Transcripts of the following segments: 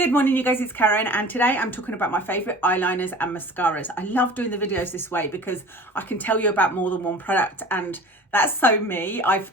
Good morning you guys, it's Karen, and today I'm talking about my favourite eyeliners and mascaras. I love doing the videos this way because I can tell you about more than one product, and that's so me. I've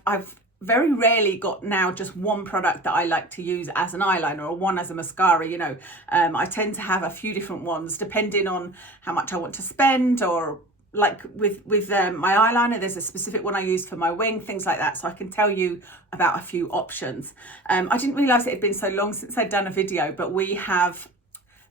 very rarely got now just one product that I like to use as an eyeliner or one as a mascara, you know. I tend to have a few different ones depending on how much I want to spend, or like with my eyeliner, there's a specific one I use for my wing, things like that. So I can tell you about a few options. I didn't realise it had been so long since I'd done a video, but we have,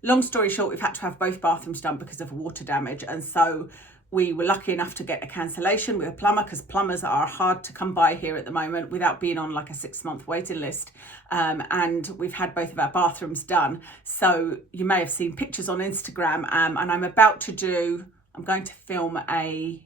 long story short, we've had to have both bathrooms done because of water damage. And so we were lucky enough to get a cancellation with a plumber, because plumbers are hard to come by here at the moment without being on like a 6-month waiting list. And we've had both of our bathrooms done. So you may have seen pictures on Instagram, and I'm going to film a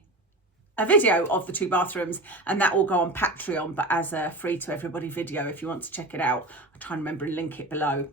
video of the 2 bathrooms, and that will go on Patreon, but as a free to everybody video if you want to check it out. I'll try and remember and link it below.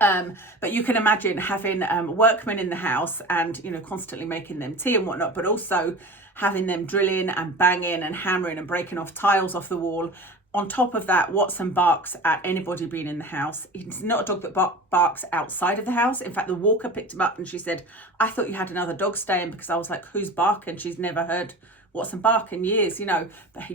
But you can imagine having workmen in the house and, you know, constantly making them tea and whatnot, but also having them drilling and banging and hammering and breaking off tiles off the wall. On top of that, Watson barks at anybody being in the house. He's not a dog that barks outside of the house. In fact, the walker picked him up and she said, "I thought you had another dog staying," because I was like, "Who's barking?" She's never heard Watson bark in years, you know, but he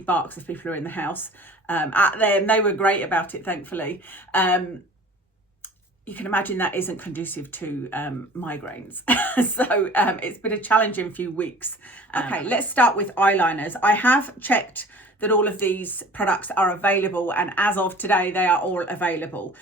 barks if people are in the house. At them, they were great about it, thankfully. You can imagine that isn't conducive to migraines. So it's been a challenging few weeks. Okay, let's start with eyeliners. I have checked that all of these products are available, and as of today they are all available.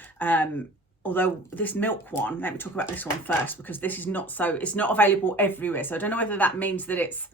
Although this milk one, let me talk about this one first, because this is it's not available everywhere. So I don't know whether that means that it's,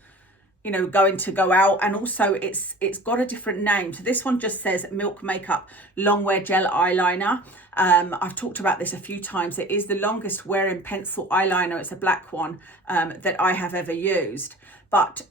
you know, going to go out, and also it's got a different name. So this one just says Milk Makeup Longwear Gel Eyeliner. I've talked about this a few times. It is the longest wearing pencil eyeliner. It's a black one that I have ever used, but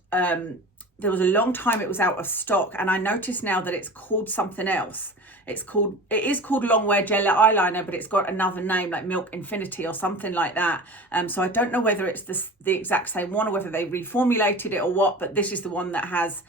there was a long time it was out of stock, and I noticed now that it's called something else. It is called Longwear Gel Eyeliner, but it's got another name like Milk Infinity or something like that. So I don't know whether it's the exact same one or whether they reformulated it or what, but this is the one that has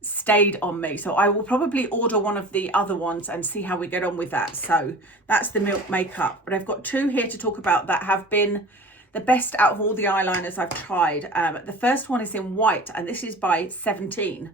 stayed on me. So I will probably order one of the other ones and see how we get on with that. So that's the Milk Makeup. But I've got 2 here to talk about that have been the best out of all the eyeliners I've tried. The first one is in white, and this is by 17.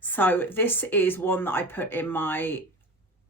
So this is one that I put in my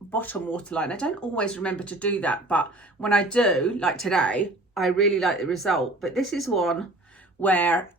bottom waterline. I don't always remember to do that, but when I do, like today, I really like the result. But this is one where,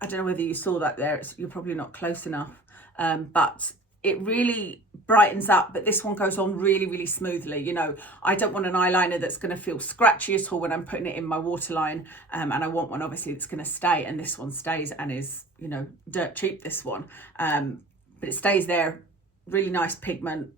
I don't know whether you saw that there, you're probably not close enough, but it really brightens up. But this one goes on really, really smoothly. You know, I don't want an eyeliner that's going to feel scratchy at all when I'm putting it in my waterline, and I want one obviously that's going to stay, and this one stays and is, you know, dirt cheap, this one, but it stays there. Really nice pigment.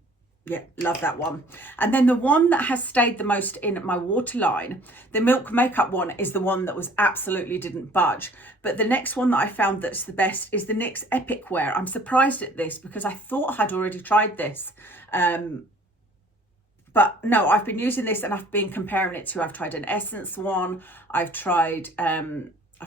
Yeah, love that one. And then the one that has stayed the most in my waterline, the Milk Makeup one, is the one that was absolutely didn't budge. But the next one that I found that's the best is the NYX Epic Wear. I'm surprised at this because I thought I'd already tried this. But no, I've been using this and I've been comparing it to, I've tried an Essence one. I've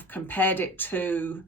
compared it to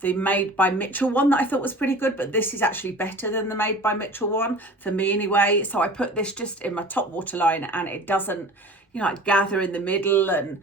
the Made by Mitchell one that I thought was pretty good, but this is actually better than the Made by Mitchell one, for me anyway. So I put this just in my top waterline, and it doesn't, you know, like gather in the middle and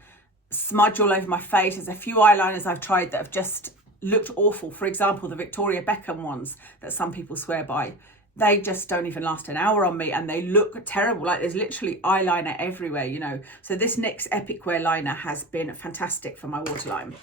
smudge all over my face. There's a few eyeliners I've tried that have just looked awful. For example, the Victoria Beckham ones that some people swear by, they just don't even last an hour on me, and they look terrible. Like there's literally eyeliner everywhere, you know. So this NYX Epic Wear liner has been fantastic for my waterline.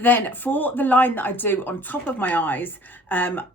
Then for the line that I do on top of my eyes,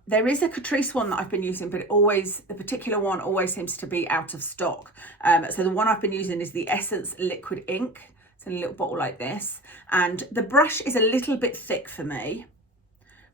there is a Catrice one that I've been using, but the particular one always seems to be out of stock. So the one I've been using is the Essence Liquid Ink. It's in a little bottle like this. And the brush is a little bit thick for me.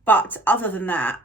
But other than that,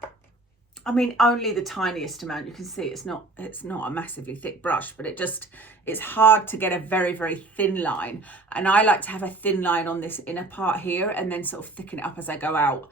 I mean, only the tiniest amount. You can see it's not a massively thick brush, but it's hard to get a very, very thin line. And I like to have a thin line on this inner part here and then sort of thicken it up as I go out.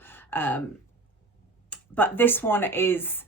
But this one it's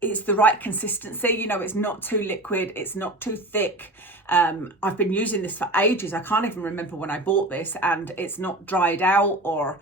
the right consistency. You know, it's not too liquid. It's not too thick. I've been using this for ages. I can't even remember when I bought this, and it's not dried out or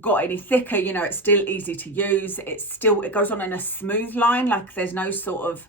got any thicker. You know, it's still easy to use. It goes on in a smooth line, like there's no sort of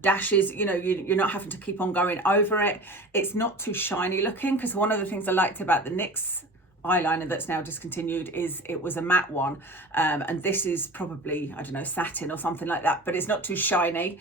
dashes, you know, you're not having to keep on going over it. It's not too shiny looking, because one of the things I liked about the NYX eyeliner that's now discontinued is it was a matte one, and this is probably, I don't know, satin or something like that, but it's not too shiny,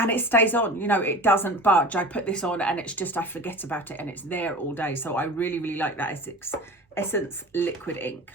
and it stays on, you know, it doesn't budge. I put this on and it's just, I forget about it and it's there all day. So I really, really like that Essence liquid ink.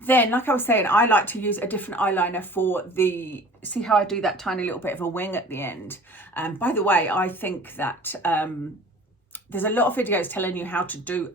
Then, like I was saying, I like to use a different eyeliner for the, see how I do that tiny little bit of a wing at the end? By the way, I think that there's a lot of videos telling you how to do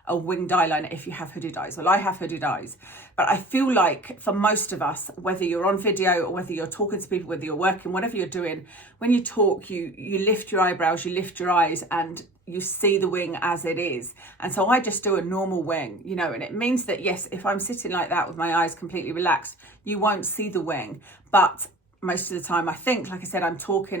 a winged eyeliner if you have hooded eyes. Well, I have hooded eyes, but I feel like for most of us, whether you're on video or whether you're talking to people, whether you're working, whatever you're doing, when you talk, you lift your eyebrows, you lift your eyes, and you see the wing as it is. And so I just do a normal wing, you know, and it means that, yes, if I'm sitting like that with my eyes completely relaxed, you won't see the wing. But most of the time, I think, like I said, I'm talking,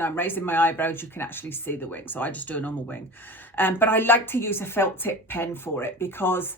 I'm raising my eyebrows, you can actually see the wing. So I just do a normal wing. But I like to use a felt tip pen for it, because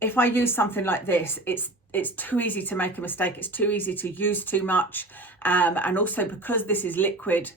if I use something like this, it's too easy to make a mistake. It's too easy to use too much. And also because this is liquid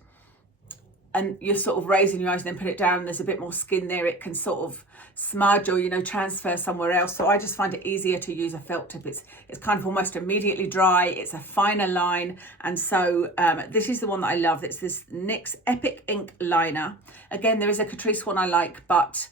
and you're sort of raising your eyes and then put it down, there's a bit more skin there, it can sort of smudge or, you know, transfer somewhere else. So I just find it easier to use a felt tip. It's kind of almost immediately dry. It's a finer line. And so this is the one that I love. It's this NYX Epic Ink Liner. Again, there is a Catrice one I like, but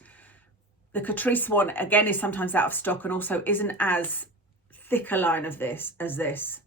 the Catrice one, again, is sometimes out of stock and also isn't as thick a line of this as this.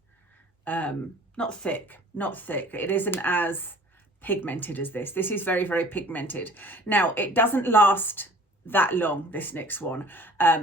Not thick. It isn't as pigmented as this. This is very, very pigmented. Now, it doesn't last that long, this NYX one,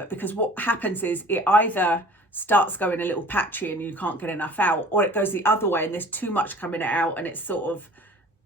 because what happens is it either starts going a little patchy and you can't get enough out, or it goes the other way and there's too much coming out and it's sort of,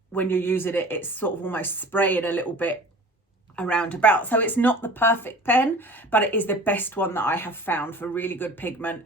when you're using it, it's sort of almost spraying a little bit around about. So it's not the perfect pen, but it is the best one that I have found for really good pigment,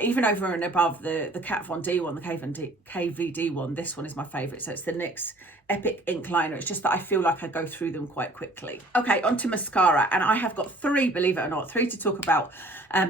even over and above the Kat Von D one, the KVD one. This one is my favorite. So it's the NYX Epic Ink Liner. It's just that I feel like I go through them quite quickly. Okay, onto mascara, and I have got three, believe it or not, three to talk about,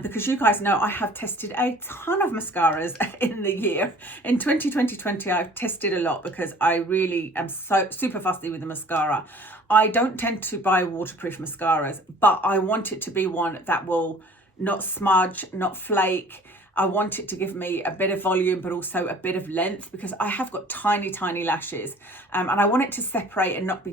because you guys know I have tested a ton of mascaras in the year. In 2020, I've tested a lot because I really am so super fussy with the mascara. I don't tend to buy waterproof mascaras, but I want it to be one that will not smudge, not flake. I want it to give me a bit of volume, but also a bit of length, because I have got tiny, tiny lashes, and I want it to separate and not be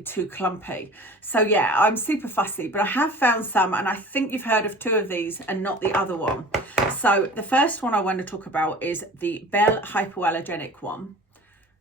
too clumpy. So yeah, I'm super fussy, but I have found some, and I think you've heard of two of these and not the other one. So the first one I want to talk about is the Belle Hypoallergenic one.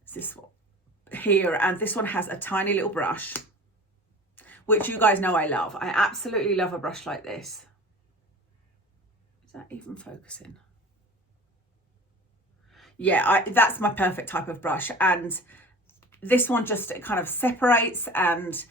It's this one here, and this one has a tiny little brush, which you guys know I love. I absolutely love a brush like this. Is that even focusing? Yeah, that's my perfect type of brush. And this one just kind of separates, and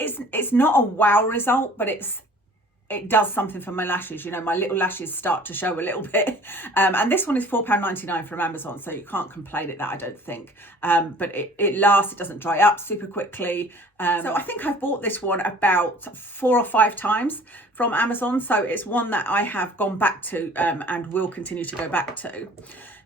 it's not a wow result, but it does something for my lashes. You know, my little lashes start to show a little bit. And this one is £4.99 from Amazon, so you can't complain at that, I don't think. But it lasts, it doesn't dry up super quickly. So I think I've bought this one about 4 or 5 times from Amazon. So it's one that I have gone back to and will continue to go back to.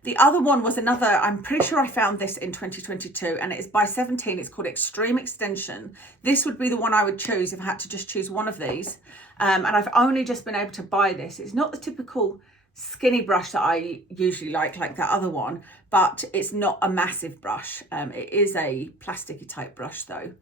The other one was another, I'm pretty sure I found this in 2022, and it's by 17. It's called Extreme Extension. This would be the one I would choose if I had to just choose one of these. And I've only just been able to buy this. It's not the typical skinny brush that I usually like that other one, but it's not a massive brush. It is a plasticky type brush though.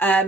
I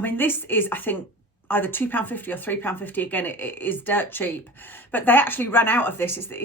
mean, this is, I think, either £2.50 or £3.50. Again, it is dirt cheap, but they actually ran out of this. It's the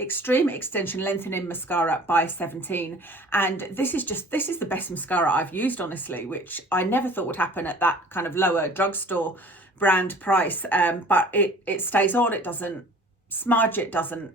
Extreme Extension Lengthening Mascara by 17, and this is the best mascara I've used, honestly, which I never thought would happen at that kind of lower drugstore brand price. But it stays on, it doesn't smudge, it doesn't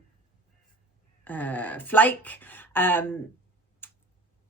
flake.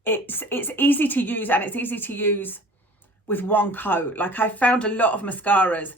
It's easy to use, and it's easy to use with one coat. Like, I found a lot of mascaras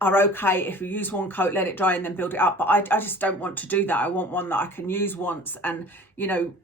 are okay if you use one coat, let it dry and then build it up, but I just don't want to do that. I want one that I can use once and, you know,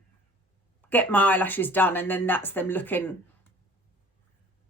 get my eyelashes done, and then that's them looking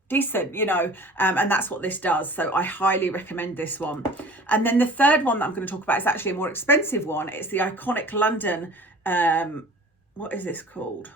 decent, you know, and that's what this does. So I highly recommend this one. And then the third one that I'm going to talk about is actually a more expensive one. It's the Iconic London what is this called?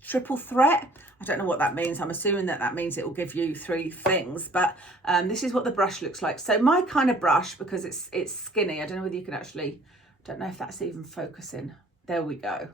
Triple threat. I don't know what that means. I'm assuming that that means it will give you 3 things, but this is what the brush looks like. So my kind of brush, because it's skinny, I don't know whether you can actually, don't know if that's even focusing. There we go.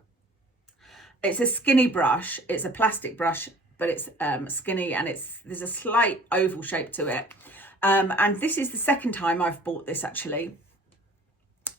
It's a skinny brush. It's a plastic brush, but it's skinny, and there's a slight oval shape to it. And this is the second time I've bought this actually.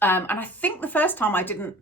And I think the first time I didn't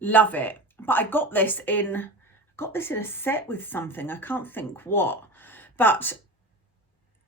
love it, but I got this in a set with something. I can't think what, but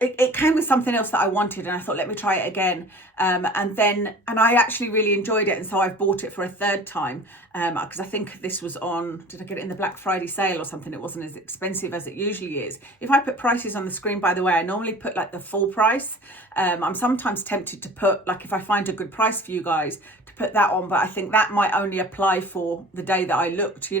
it came with something else that I wanted, and I thought, let me try it again. And I actually really enjoyed it, and so I've bought it for a third time, because I think this was on, did I get it in the Black Friday sale or something? It wasn't as expensive as it usually is. If I put prices on the screen, by the way, I normally put like the full price. I'm sometimes tempted to put, like, if I find a good price for you guys, to put that on, but I think that might only apply for the day that I looked, you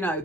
know.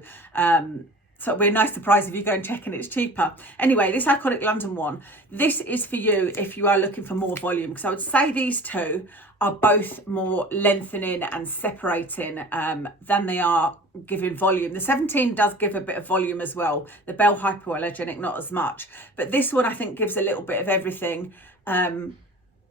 So it'll be a nice surprise if you go and check and it's cheaper. Anyway, this Iconic London one, this is for you if you are looking for more volume, because I would say these two are both more lengthening and separating than they are giving volume. The 17 does give a bit of volume as well. The Bell Hypoallergenic, not as much. But this one I think gives a little bit of everything.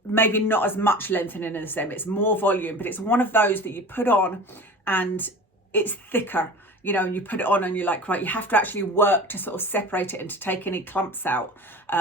Maybe not as much lengthening as them. It's more volume, but it's one of those that you put on and it's thicker. You know, and you put it on and you're like, right, you have to actually work to sort of separate it and to take any clumps out,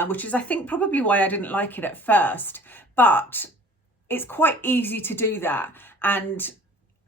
which is, I think, probably why I didn't like it at first. But it's quite easy to do that. And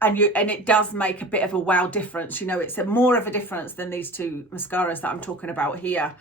it does make a bit of a wow difference. You know, it's more of a difference than these two mascaras that I'm talking about here.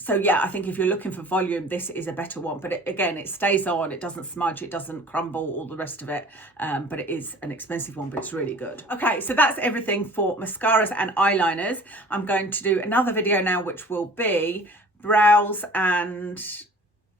So yeah, I think if you're looking for volume, this is a better one. But again, it stays on, it doesn't smudge, it doesn't crumble, all the rest of it. But it is an expensive one, but it's really good. Okay, so that's everything for mascaras and eyeliners. I'm going to do another video now, which will be brows and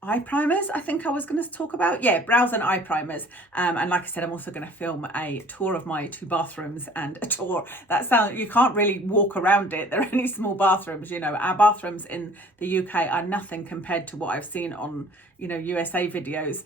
eye primers. I think I was going to talk about, yeah, brows and eye primers. And like I said, I'm also going to film a tour of my 2 bathrooms, and a tour that sounds, you can't really walk around it. They're only small bathrooms, you know. Our bathrooms in the UK are nothing compared to what I've seen on, you know, USA videos.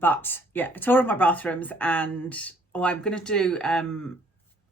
But yeah, a tour of my bathrooms, and I'm going to do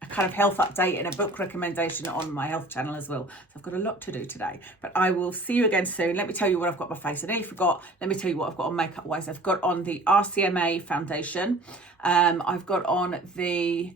a kind of health update and a book recommendation on my health channel as well. So I've got a lot to do today, but I will see you again soon. Let me tell you what I've got on my face. I nearly forgot. Let me tell you what I've got on makeup wise. I've got on the RCMA Foundation. I've got on the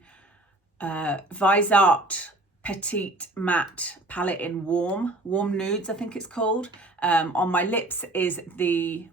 Viseart Petite Matte Palette in Warm Nudes, I think it's called. On my lips is the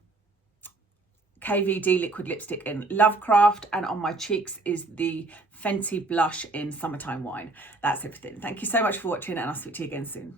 KVD liquid lipstick in Lovecraft, and on my cheeks is the Fenty blush in Summertime Wine. That's everything. Thank you so much for watching, and I'll speak to you again soon.